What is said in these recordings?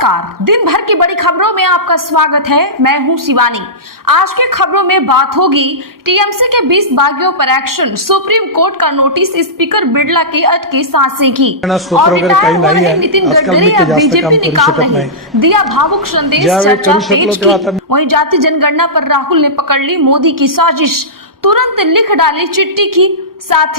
नमस्कार, दिन भर की बड़ी खबरों में आपका स्वागत है। मैं हूं शिवानी। आज के खबरों में बात होगी टीएमसी के 20 बागियों पर एक्शन, सुप्रीम कोर्ट का नोटिस, स्पीकर बिड़ला की अटकी सांसें की और रिटायर हो रहे नितिन गडकरी अब बीजेपी निकाल रहे, दिया भावुक संदेश, चर्चा तेज की। वहीं जाति जनगणना पर राहुल ने पकड़ ली मोदी की साजिश, तुरंत लिख डाली चिट्ठी की। साथ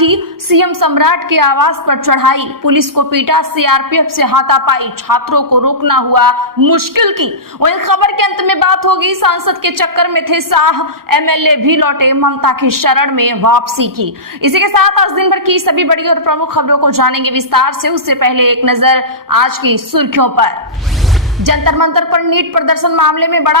ही सीएम सम्राट के आवास पर चढ़ाई, पुलिस को पीटा, सीआरपीएफ से हाथापाई, छात्रों को रोकना हुआ मुश्किल की। वहीं खबर के अंत में बात होगी सांसद के चक्कर में थे शाह, एमएलए भी लौटे, ममता की शरण में वापसी की। इसी के साथ आज दिन भर की सभी बड़ी और प्रमुख खबरों को जानेंगे विस्तार से। उससे पहले एक नजर आज की सुर्खियों पर। जंतर मंतर पर नीट प्रदर्शन मामले में बड़ा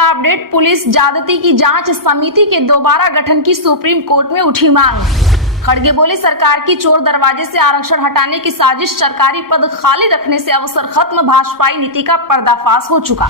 अपडेट, पुलिस ज्यादती की जांच समिति के दोबारा गठन की सुप्रीम कोर्ट में उठी मांग। खड़गे बोले सरकार की चोर दरवाजे से आरक्षण हटाने की साजिश, सरकारी पद खाली रखने से अवसर खत्म, भाजपाई नीति का पर्दाफाश हो चुका।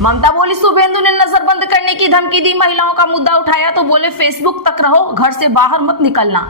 ममता बोली शुभेंदु ने नजरबंद करने की धमकी दी, महिलाओं का मुद्दा उठाया तो बोले फेसबुक तक रहो, घर से बाहर मत निकलना।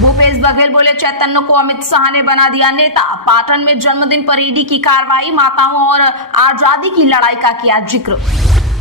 भूपेश बघेल बोले चैतन्य को अमित शाह ने बना दिया नेता। पाटन में जन्मदिन पर ईडी की कार्रवाई, माताओं और आजादी की लड़ाई का किया जिक्र।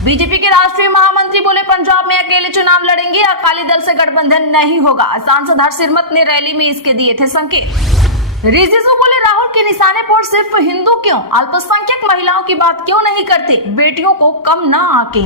बीजेपी के राष्ट्रीय महामंत्री बोले पंजाब में अकेले चुनाव लड़ेंगे, अकाली दल से गठबंधन नहीं होगा। सांसद हरसिमरत ने रैली में इसके दिए थे संकेत। रिजिजू बोले राहुल के निशाने पर सिर्फ हिंदू क्यों, अल्पसंख्यक महिलाओं की बात क्यों नहीं करते, बेटियों को कम ना आके।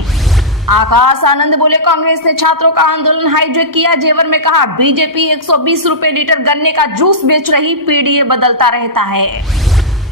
आकाश आनंद बोले कांग्रेस ने छात्रों का आंदोलन हाईजैक किया, जेवर में कहा बीजेपी 120 रुपए लीटर गन्ने का जूस बेच रही, पीडीए बदलता रहता है।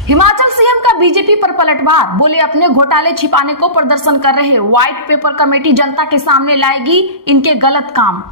हिमाचल सीएम का बीजेपी पर पलटवार, बोले अपने घोटाले छिपाने को प्रदर्शन कर रहे, व्हाइट पेपर कमेटी जनता के सामने लाएगी इनके गलत काम।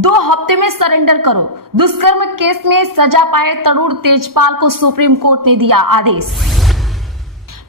2 हफ्ते में सरेंडर करो, दुष्कर्म केस में सजा पाए तरूण तेजपाल को सुप्रीम कोर्ट ने दिया आदेश।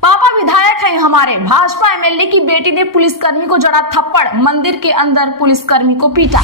पापा विधायक हैं हमारे, भाजपा एमएलए की बेटी ने पुलिसकर्मी को जड़ा थप्पड़, मंदिर के अंदर पुलिसकर्मी को पीटा।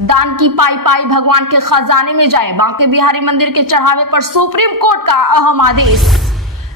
दान की पाई पाई भगवान के खजाने में जाए, बांके बिहारी मंदिर के चढ़ावे पर सुप्रीम कोर्ट का अहम आदेश।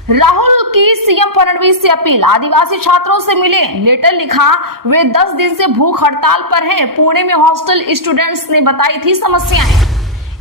राहुल की सीएम फडणवीस से अपील, आदिवासी छात्रों से मिले, लेटर लिखा, वे 10 दिन से भूख हड़ताल पर हैं। पुणे में हॉस्टल स्टूडेंट्स ने बताई थी समस्याएं।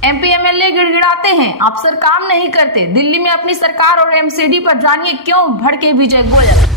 एमपी एमएलए गिड़गिड़ाते हैं, अफसर काम नहीं करते, दिल्ली में अपनी सरकार और एमसीडी पर जानिए क्यों भड़के विजय गोयल।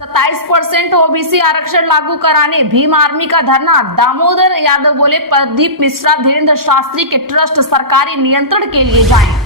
27% ओबीसी आरक्षण लागू कराने भीम आर्मी का धरना, दामोदर यादव बोले प्रदीप मिश्रा, धीरेन्द्र शास्त्री के ट्रस्ट सरकारी नियंत्रण के लिए जाएं।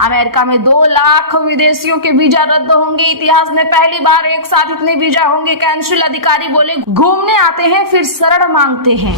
अमेरिका में 2 लाख विदेशियों के वीजा रद्द होंगे, इतिहास में पहली बार एक साथ इतने वीजा होंगे कैंसिल, अधिकारी बोले घूमने आते हैं फिर शरण मांगते हैं।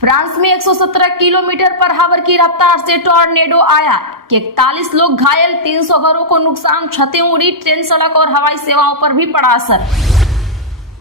फ्रांस में 117 किलोमीटर पर हावर की रफ्तार से टॉर्नेडो आया, 41 लोग घायल, 300 घरों को नुकसान, छतें उड़ी, ट्रेन, सड़क और हवाई सेवाओं पर भी पड़ा असर।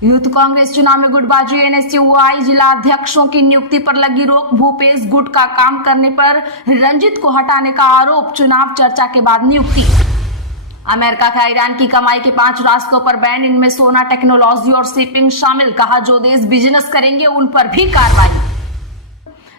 यूथ कांग्रेस चुनाव में गुटबाजी, एनएसयूआई जिला अध्यक्षों की नियुक्ति पर लगी रोक, भूपेश गुट का काम करने पर रंजित को हटाने का आरोप, चुनाव चर्चा के बाद नियुक्ति। अमेरिका का ईरान की कमाई के 5 रास्तों पर बैन, इनमें सोना, टेक्नोलॉजी और शिपिंग शामिल, कहा जो देश बिजनेस करेंगे उन पर भी कार्रवाई।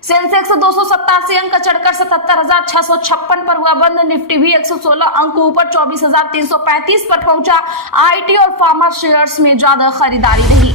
सेंसेक्स 287 अंक चढ़कर 77,656 पर हुआ बंद, निफ्टी भी 116 अंक ऊपर 24,335 पर पहुंचा। आईटी और फार्मा शेयर्स में ज्यादा खरीदारी रही।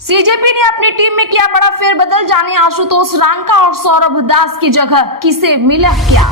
सीजेपी ने अपनी टीम में किया बड़ा फेरबदल, जाने आशुतोष रांका और सौरभ दास की जगह किसे मिला क्या।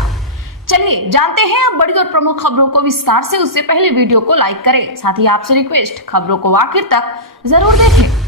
चलिए जानते हैं अब बड़ी और प्रमुख खबरों को विस्तार से। उससे पहले वीडियो को लाइक करें, साथ ही आपसे रिक्वेस्ट खबरों को आखिर तक जरूर देखें।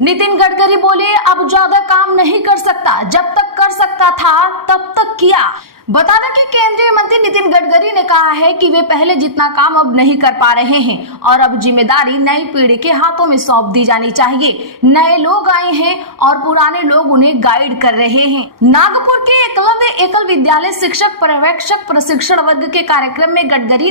नितिन गडकरी बोले अब ज्यादा काम नहीं कर सकता, जब तक कर सकता था तब तक किया। बता दें कि केंद्रीय मंत्री नितिन गडकरी ने कहा है कि वे पहले जितना काम अब नहीं कर पा रहे हैं और अब जिम्मेदारी नई पीढ़ी के हाथों में सौंप दी जानी चाहिए। नए लोग आए हैं और पुराने लोग उन्हें गाइड कर रहे हैं। नागपुर के एकलव्य एकल विद्यालय शिक्षक पर्यवेक्षक प्रशिक्षण वर्ग के कार्यक्रम में गडकरी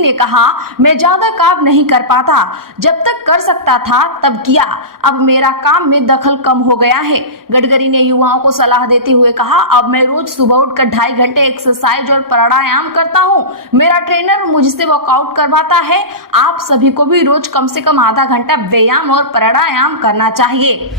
ने कहा, मैं ज्यादा काम नहीं कर पाता, जब तक कर सकता था तब किया, अब मेरा काम में दखल कम हो गया है। गडकरी ने युवाओं को सलाह देते हुए कहा, अब मैं रोज सुबह उठकर 2.5 घंटे एक्सरसाइज और प्राणायाम करता हूँ, मेरा ट्रेनर मुझसे वर्कआउट करवाता है। आप सभी को भी रोज कम से कम आधा घंटा व्यायाम और प्राणायाम करना चाहिए।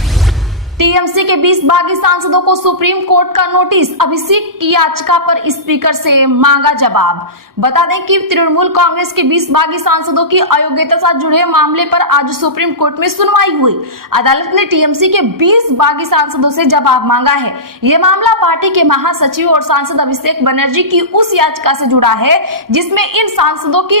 टीएमसी के 20 बागी सांसदों को सुप्रीम कोर्ट का नोटिस, अभिषेक की याचिका पर स्पीकर से मांगा जवाब। बता दें कि तृणमूल कांग्रेस के 20 बागी सांसदों की अयोग्यता से जुड़े मामले पर आज सुप्रीम कोर्ट में सुनवाई हुई। अदालत ने टीएमसी के 20 बागी सांसदों से जवाब मांगा है। यह मामला पार्टी के महासचिव और सांसद अभिषेक बनर्जी की उस याचिका से जुड़ा है जिसमें इन सांसदों की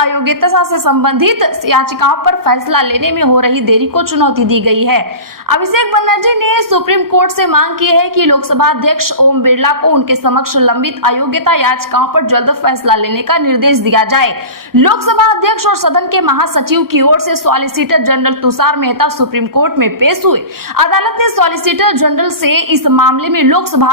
अयोग्यता से संबंधित याचिकाओं पर फैसला लेने में हो रही देरी को चुनौती दी गई है। अभिषेक बनर्जी ने सुप्रीम कोर्ट से मांग की है कि लोकसभा अध्यक्ष ओम बिरला को उनके समक्ष लंबित अयोग्यता याचिकाओं पर जल्द फैसला लेने का निर्देश दिया जाए। लोकसभा अध्यक्ष और सदन के महासचिव की ओर से solicitor general Tushar Mehta supreme court में पेश हुए। अदालत ने सॉलिसिटर जनरल से इस मामले में लोकसभा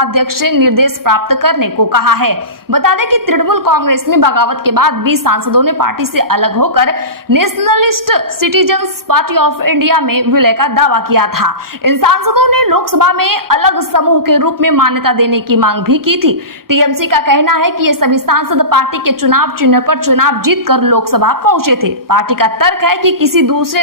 अध्यक्ष से निर्देश प्राप्त करने को कहा है। बता दें कि तृणमूल कांग्रेस में बगावत के बाद 20 सांसदों ने पार्टी से अलग होकर nationalist citizens party of India में विलय का दावा किया था। इन सांसदों ने लोकसभा में अलग समूह के रूप में मान्यता देने की मांग भी की थी। टीएमसी का कहना है कि ये सभी सांसद पार्टी के चुनाव चिन्ह पर चुनाव जीतकर लोकसभा पहुंचे थे। पार्टी का तर्क है कि किसी दूसरे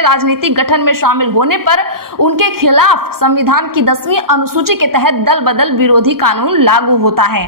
राजनीतिक गठन में शामिल होने पर उनके खिलाफ संविधान की 10वीं अनुसूची के तहत दल बदल विरोधी कानून लागू होता है।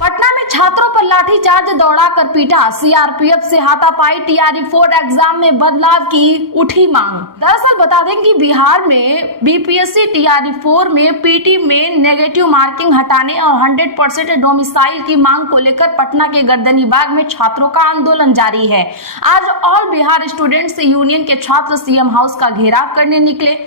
पटना में छात्रों पर लाठीचार्ज, दौड़ाकर पीटा, सीआरपीएफ से हाथापाई, टीआरई 4 एग्जाम में बदलाव की उठी मांग। दरअसल बता दें कि बिहार में बीपीएससी टीआरई 4 में पीटी में नेगेटिव मार्किंग हटाने और 100% डोमिसाइल की मांग को लेकर पटना के गर्दनीबाग में छात्रों का आंदोलन जारी है। आज ऑल बिहार स्टूडेंट्स यूनियन के छात्र सीएम हाउस का घेराव करने निकले।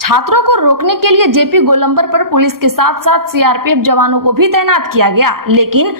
छात्रों को रोकने के लिए जेपी गोलंबर पर पुलिस के साथ साथ सीआरपीएफ जवानों को भी तैनात किया गया, लेकिन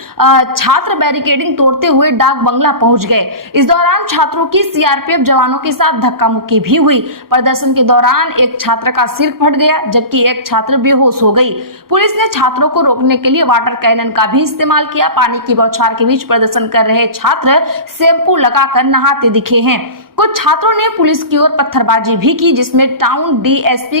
छात्र बैरिकेडिंग तोड़ते हुए डाक बंगला पहुंच गए। इस दौरान छात्रों की सीआरपीएफ जवानों के साथ धक्का मुक्की भी हुई। प्रदर्शन के दौरान एक छात्र का सिर फट गया जबकि एक छात्र बेहोश हो गई। पुलिस ने छात्रों को रोकने के लिए वाटर कैनन का भी इस्तेमाल किया। पानी की बौछार के बीच प्रदर्शन कर रहे छात्र शैम्पू लगाकर नहाते दिखे हैं। कुछ छात्रों ने पुलिस की ओर पत्थरबाजी भी की जिसमें टाउन डीएसपी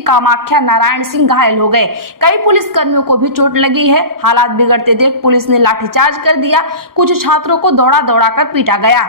कामाख्या नारायण सिंह घायल हो गए। कई पुलिस कर्मियों को भी चोट लगी है। हालात बिगड़ते देख पुलिस ने लाठीचार्ज कर दिया। कुछ छात्रों को दौड़ा कर पीटा गया।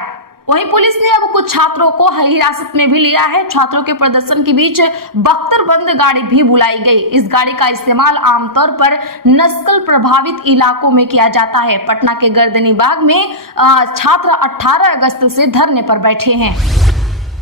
वहीं पुलिस ने अब कुछ छात्रों को हिरासत में भी लिया है। छात्रों के प्रदर्शन के बीच बख्तरबंद गाड़ी भी बुलाई गई। इस गाड़ी का इस्तेमाल आमतौर पर नक्सल प्रभावित इलाकों में किया जाता है। पटना के गर्दनीबाग में छात्र 18 अगस्त से धरने पर बैठे हैं।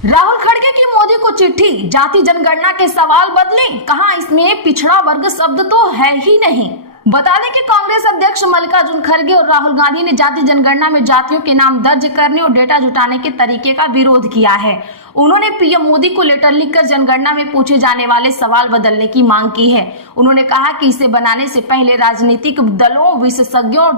राहुल खड़गे की मोदी को चिट्ठी, जाति जनगणना के सवाल बदले, कहा इसमें पिछड़ा वर्ग शब्द तो है ही नहीं। बता दें कि कांग्रेस अध्यक्ष मल्लिकार्जुन खड़गे और राहुल गांधी ने जाति जनगणना में जातियों के नाम दर्ज करने और डेटा जुटाने के तरीके का विरोध किया है। उन्होंने पीएम मोदी को लेटर लिखकर जनगणना में पूछे जाने वाले सवाल बदलने की मांग की है। उन्होंने कहा कि इसे बनाने से पहले राजनीतिक दलों, विशेषज्ञों और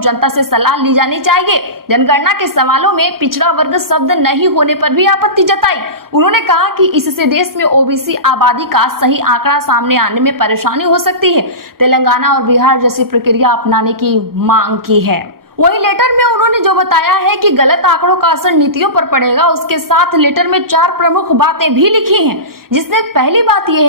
जनता से सलाह ली जानी चाहिए। जनगणना के सवालों में पिछड़ा वर्ग शब्द नहीं होने पर भी आपत्ति जताई। उन्होंने कहा कि इससे देश में ओबीसी आबादी का सही आंकड़ा सामने आने में परेशानी हो सकती है। तेलंगाना और बिहार जैसी प्रक्रिया अपनाने की मांग की है। वही लेटर में उन्होंने जो बताया है कि गलत आंकड़ों का असर नीतियों पर पड़ेगा, उसके साथ लेटर में 4 प्रमुख बातें भी लिखी हैं, जिसमें पहली बात यह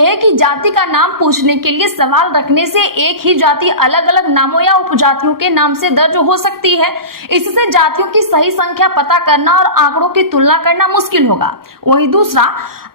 है कि जाति का नाम पूछने के लिए सवाल रखने से एक ही जाति अलग अलग नामों या उपजातियों के नाम से दर्ज हो सकती है। इससे जातियों की सही संख्या पता करना और आंकड़ों की तुलना करना मुश्किल होगा। वही दूसरा,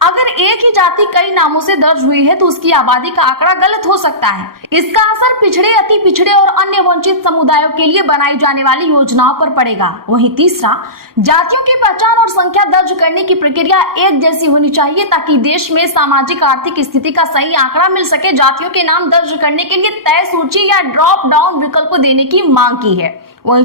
अगर एक ही जाति कई नामों से दर्ज हुई है तो उसकी आबादी का आंकड़ा गलत हो सकता है। इसका असर पिछड़े, अति पिछड़े और अन्य वंचित समुदायों के लिए बनाई जाने वाली योजनाओं पर पड़ेगा। वहीं तीसरा, जातियों की पहचान और संख्या दर्ज करने की प्रक्रिया एक जैसी होनी चाहिए ताकि देश में सामाजिक आर्थिक स्थिति का सही आंकड़ा मिल सके। जातियों के नाम दर्ज करने के लिए तय सूची या ड्रॉप डाउन विकल्प देने की मांग की है। वहीं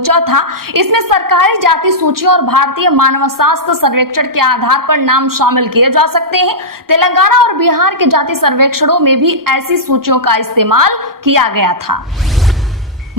चौथा, इसमें सरकारी जाति सूची और भारतीय मानव शास्त्र सर्वेक्षण के आधार पर नाम शामिल किए जा सकते हैं। तेलंगाना और बिहार के जाति सर्वेक्षणों में भी ऐसी सूचियों का इस्तेमाल किया गया था।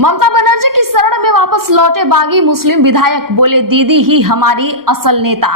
ममता बनर्जी की शरण में वापस लौटे बागी मुस्लिम विधायक, बोले दीदी ही हमारी असल नेता।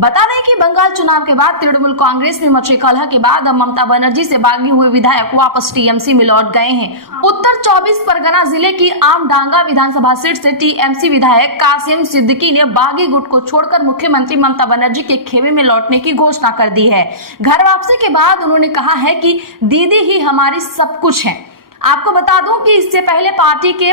बता दें कि बंगाल चुनाव के बाद तृणमूल कांग्रेस में मचे कलह के बाद अब ममता बनर्जी से बागी हुए विधायक वापस टीएमसी में लौट गए हैं। उत्तर 24 परगना जिले की आमडांगा विधानसभा सीट से टीएमसी विधायक कासिम सिद्दीकी ने बागी गुट को छोड़कर मुख्यमंत्री ममता बनर्जी के खेमे में लौटने की घोषणा कर दी है। घर वापसी के बाद उन्होंने कहा है कि दीदी ही हमारी सब कुछ है। आपको बता दूं कि इससे पहले पार्टी के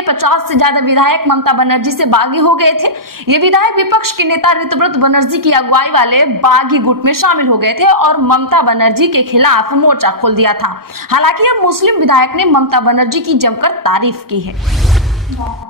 50 से ज्यादा विधायक ममता बनर्जी से बागी हो गए थे। ये विधायक विपक्ष के नेता ऋतुव्रत बनर्जी की अगुवाई वाले बागी गुट में शामिल हो गए थे और ममता बनर्जी के खिलाफ मोर्चा खोल दिया था। हालांकि अब मुस्लिम विधायक ने ममता बनर्जी की जमकर तारीफ की है।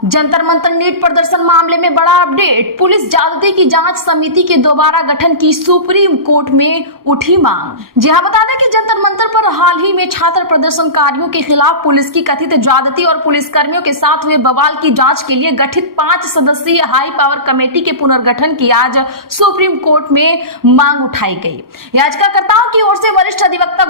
जंतर मंतर नीट प्रदर्शन मामले में बड़ा अपडेट। पुलिस ज्यादती की जांच समिति के दोबारा गठन की सुप्रीम कोर्ट में उठी मांग। जी हां, बता दें कि जंतर मंतर पर हाल ही में छात्र प्रदर्शनकारियों के खिलाफ पुलिस की कथित ज्यादती और पुलिसकर्मियों के साथ हुए बवाल की जांच के लिए गठित 5 सदस्यीय हाई पावर कमेटी के पुनर्गठन की आज सुप्रीम कोर्ट में मांग उठाई गई। याचिकाकर्ताओं की ओर से वरिष्ठ अधिवक्ता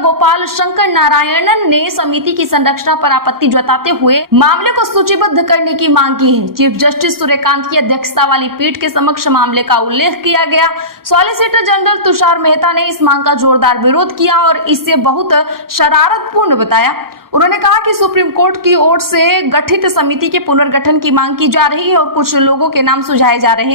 गोपाल शंकर नारायणन ने समिति की संरचना पर आपत्ति जताते हुए मामले को सूचीबद्ध करने की मांग की है। चीफ जस्टिस सूर्यकांत की अध्यक्षता वाली पीठ के समक्ष मामले का उल्लेख किया गया। सॉलिसिटर जनरल तुषार मेहता ने इस मांग का जोरदार विरोध किया और इसे बहुत शरारतपूर्ण बताया। उन्होंने कहा कि सुप्रीम कोर्ट की ओर से गठित समिति के पुनर्गठन की मांग की जा रही है और कुछ लोगों के नाम सुझाए जा रहे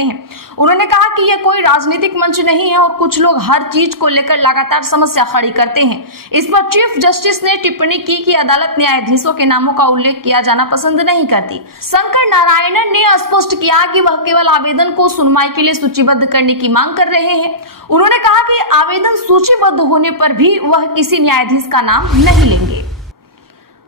हैं। उन्होंने कहा कि यह कोई राजनीतिक मंच नहीं है और कुछ लोग हर चीज को लेकर लगातार समस्या खड़ी करते हैं। इस पर चीफ जस्टिस ने टिप्पणी की कि अदालत न्यायाधीशों के नामों का उल्लेख किया जाना पसंद नहीं करती। शंकर नारायणन ने स्पष्ट किया कि वह केवल आवेदन को सुनवाई के लिए सूचीबद्ध करने की मांग कर रहे हैं। उन्होंने कहा कि आवेदन सूचीबद्ध होने पर भी वह किसी न्यायाधीश का नाम नहीं लेंगे।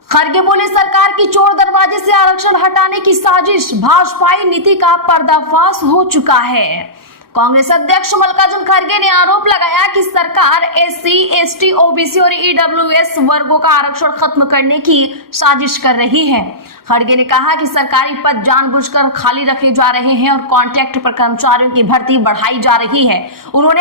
खड़गे बोले, सरकार की चोर दरवाजे से आरक्षण हटाने की साजिश, भाजपाई नीति का पर्दाफाश हो चुका है। कांग्रेस अध्यक्ष मल्लिकार्जुन खड़गे ने आरोप लगाया कि सरकार एससी, एसटी, ओबीसी और ईडब्ल्यूएस वर्गों का आरक्षण खत्म करने की साजिश कर रही है। खड़गे ने कहा कि सरकारी पद जानबूझकर खाली रखे जा रहे हैं और कॉन्ट्रैक्ट पर कर्मचारियों की भर्ती बढ़ाई जा रही है। उन्होंने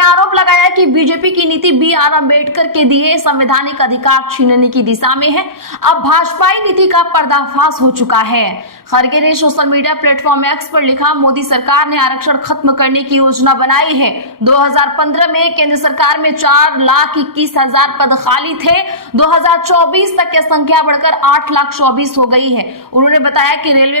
आरोप लगाया कि बीजेपी की नीति बी.आर. अम्बेडकर के दिए संवैधानिक अधिकार छीनने की दिशा में है। अब भाजपाई नीति का पर्दाफाश हो चुका है। खड़गे ने सोशल मीडिया प्लेटफॉर्म एक्स पर लिखा, मोदी सरकार ने आरक्षण खत्म करने की योजना बनाई है। 2015 में केंद्र सरकार में 4,21,000 पद खाली थे। 2024 तक यह संख्या बढ़कर 8,24,000 हो गई है। उन्होंने बताया कि रेलवे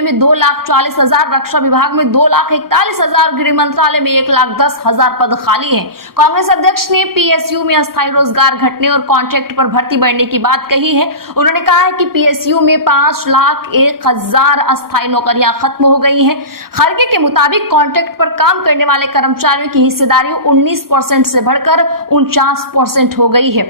में 2,40,000, रक्षा विभाग में 2,41,000, गृह मंत्रालय में 1,10,000 पद खाली हैं। कांग्रेस अध्यक्ष ने पीएसयू में अस्थायी रोजगार घटने और कॉन्ट्रैक्ट पर भर्ती बढ़ने की बात कही है। उन्होंने कहा है कि पीएसयू में 5,01,000 अस्थायी नौकरियां खत्म हो गई हैं। खड़गे के मुताबिक कॉन्ट्रैक्ट पर काम करने वाले कर्मचारियों की हिस्सेदारी 19% से बढ़कर 49% हो गई है।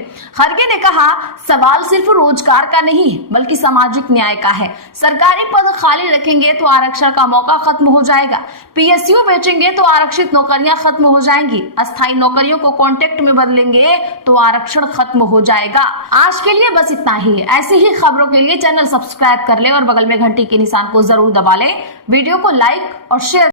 खड़गे ने कहा, सवाल सिर्फ रोजगार का नहीं बल्कि सामाजिक न्याय का है। सरकारी पद खाली रखेंगे तो आरक्षण का मौका खत्म हो जाएगा। पीएसयू बेचेंगे तो आरक्षित नौकरियां खत्म हो जाएंगी। अस्थायी नौकरियों को कॉन्ट्रैक्ट में बदलेंगे तो आरक्षण खत्म हो जाएगा। आज के लिए बस इतना ही। ऐसी ही खबरों के लिए चैनल सब्सक्राइब कर ले और बगल में घंटी के निशान को जरूर दबा ले। वीडियो को लाइक और शेयर